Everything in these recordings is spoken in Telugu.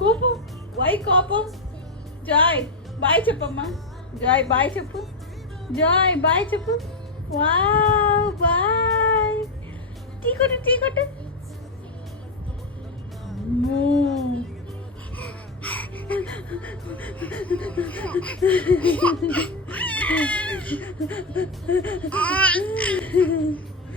కోపం, వై కోపం? జాయ్ బాయ్ చెప్పమ్మా. జాయ్ బాయ్ చెప్పు. జాయ్ బాయ్ చెప్పు. Wow boy. టీ కొట్టు, టీ కొట్టు.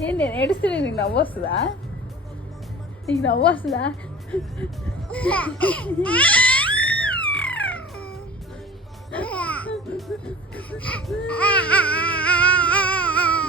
నేను ఏడుస్తుంటే నీకు నవ్వు వస్తుందా? నీకు నవ్వు వస్తుందా?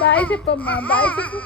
బాయ్ చెప్పమ్మా. బాయ్ చెప్పు.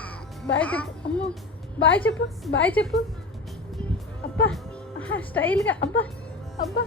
బాయ్ చెప్పు అమ్మ. బాయ్ చెప్పు. బాయ్ చెప్పు. అబ్బా స్టైల్గా. అబ్బా అబ్బా